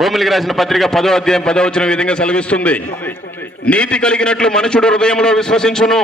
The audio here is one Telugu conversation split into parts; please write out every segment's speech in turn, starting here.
రోమిలికి రాసిన పత్రిక 10వ అధ్యాయం 10వ వచనం విధంగా సెలవిస్తుంది. నీతి కలిగినట్లు మనుషుడు హృదయంలో విశ్వసించును,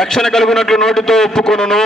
రక్షణ కలుగునట్లు నోటితో ఒప్పుకొనును.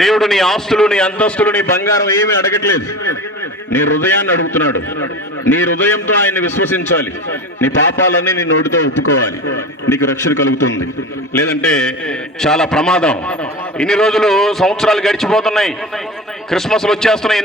దేవుడు నీ ఆస్తులు, నీ అంతస్తులు, నీ బంగారం ఏమీ అడగట్లేదు. నీ హృదయాన్ని అడుగుతున్నాడు. నీ హృదయంతో ఆయన్ని విశ్వసించాలి. నీ పాపాలన్నీ నీ నోటితో ఒప్పుకోవాలి. నీకు రక్షణ కలుగుతుంది. లేదంటే చాలా ప్రమాదం. ఇన్ని రోజులు సంవత్సరాలు గడిచిపోతున్నాయి. క్రిస్మస్లు వచ్చేస్తున్నాయి,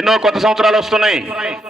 ఎన్నో కొత్త సంవత్సరాలు వస్తున్నాయి.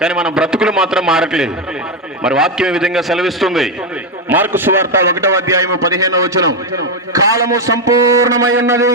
కానీ మన బ్రతుకులు మాత్రం మారట్లేదు. మరి వాక్యం ఈ విధంగా సెలవిస్తుంది. మార్కు సువార్త 1వ అధ్యాయము 15వ వచనం, కాలము సంపూర్ణమై ఉన్నది,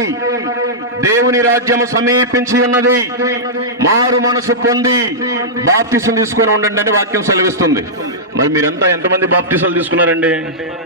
దేవుని రాజ్యము సమీపించి ఉన్నది, మారు మనసు పొంది బాప్తిసం తీసుకొని ఉండండి అని వాక్యం సెలవిస్తుంది. మరి మీరంతా ఎంతమంది బాప్తిసాలు తీసుకున్నారండి?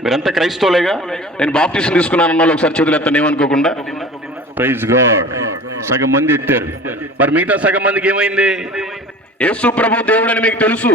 మీరంతా క్రైస్తవులేగా? నేను బాప్తిసం తీసుకున్నానన్న వాళ్ళు ఒకసారి చేతులు ఎత్తాను, ఏమనుకోకుండా. Praise God. సగం మంది ఎత్తారు. మరి మిగతా సగం మందికి ఏమైంది? యేసు ప్రభు దేవుడని మీకు తెలుసు.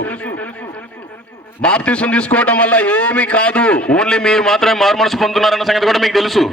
బాప్తిసం తీసుకోవడం వల్ల ఏమీ కాదు, ఓన్లీ మీరు మాత్రమే మారు మనసు పొందుతున్నారన్న సంగతి కూడా మీకు తెలుసు.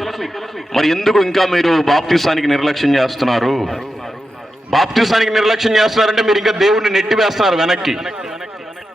మరి ఎందుకు ఇంకా మీరు బాప్తిసానికి నిర్లక్ష్యం చేస్తున్నారు? బాప్తిసానికి నిర్లక్ష్యం చేస్తున్నారంటే మీరు ఇంకా దేవుడిని నెట్టి వేస్తున్నారు వెనక్కి.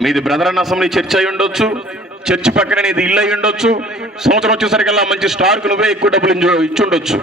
మీది బ్రదర్ అన్న అసెంబ్లీ చర్చ్ అయి ఉండొచ్చు, చర్చి పక్కన నీది ఇల్లు అయి ఉండొచ్చు, సంవత్సరం వచ్చేసరికల్లా మంచి స్టార్కు నువ్వే ఎక్కువ డబ్బులు ఇచ్చుండొచ్చు.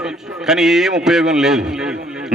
కానీ ఏం ఉపయోగం లేదు.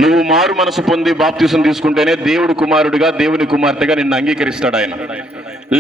నువ్వు మారు మనసు పొంది బాప్తిసం తీసుకుంటేనే దేవుడు కుమారుడిగా, దేవుని కుమార్తెగా నిన్ను అంగీకరిస్తాడు ఆయన.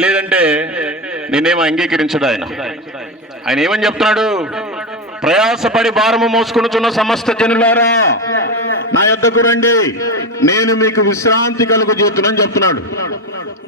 లేదంటే నేనేమో అంగీకరించడు ఆయన. ఆయన ఏమని చెప్తున్నాడు? ప్రయాసపడి భారము మోసుకొనుచున్న సమస్త జనులారా నా యొద్దకు రండి, నేను మీకు విశ్రాంతి కలుగజేస్తున్నాను చెప్తున్నాడు.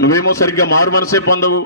నువ్వేమో సరిగ్గా మారు మనసే పొందవు,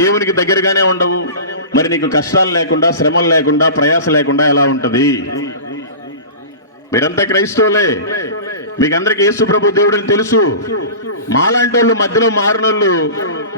దేవునికి దగ్గరగానే ఉండవు. మరి నీకు కష్టాలు లేకుండా, శ్రమలు లేకుండా, ప్రయాస లేకుండా ఎలా ఉంటది? మీరంతా క్రైస్తవులే, మీకందరికి యేసు ప్రభు దేవుడిని తెలుసు. మాలాంటి వాళ్ళు మధ్యలో మారినోళ్ళు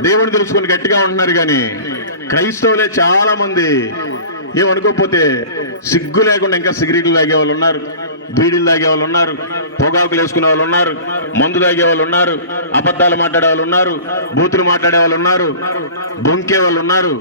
దేవుడిని తెలుసుకొని గట్టిగా ఉంటున్నారు. కానీ క్రైస్తవులే చాలా మంది ఏమనుకోకపోతే సిగ్గు లేకుండా ఇంకా సిగరెట్లు తాగే వాళ్ళు ఉన్నారు, బీడీలు తాగే వాళ్ళు ఉన్నారు, పొగాకులు వేసుకునే వాళ్ళు ఉన్నారు, మందు తాగే వాళ్ళు ఉన్నారు, అబద్ధాలు మాట్లాడే వాళ్ళు ఉన్నారు, బూతులు మాట్లాడే వాళ్ళు ఉన్నారు, బొంకే వాళ్ళు ఉన్నారు.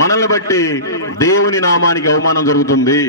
మనల్ని బట్టి దేవుని నామానికి అవమానం జరుగుతుంది.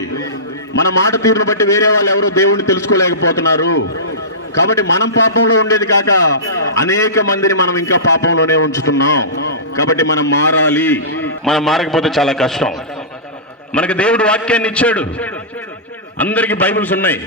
మన మాట తీరును బట్టి వేరే వాళ్ళు ఎవరు దేవుణ్ణి తెలుసుకోలేకపోతున్నారు. కాబట్టి మనం పాపంలో ఉండేది కాక అనేక మందిని మనం ఇంకా పాపంలోనే ఉంచుతున్నాం. కాబట్టి మనం మారాలి. మనం మారకపోతే చాలా కష్టం. మనకు దేవుడు వాక్యాన్ని ఇచ్చాడు. అందరికీ బైబిల్స్ ఉన్నాయి.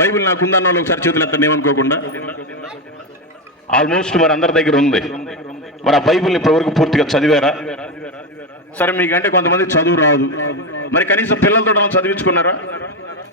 బైబిల్ నాకుందన్న వాళ్ళు ఒకసారి చేతులు ఎత్తండి, ఏమనుకోకుండా. ఆల్మోస్ట్ మరి అందరి దగ్గర ఉంది. మరి ఆ బైబిల్ని ఇప్పటివరకు పూర్తిగా చదివారా? సరే, మీకంటే కొంతమంది చదువు రాదు. మరి కనీసం పిల్లలతో చదివించుకున్నారా?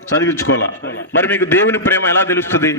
చదివించుకోవాలా? మరి మీకు దేవుని ప్రేమ ఎలా తెలుస్తుంది?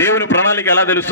దేవుని ప్రణాళిక ఎలా తెలుస్తుంది?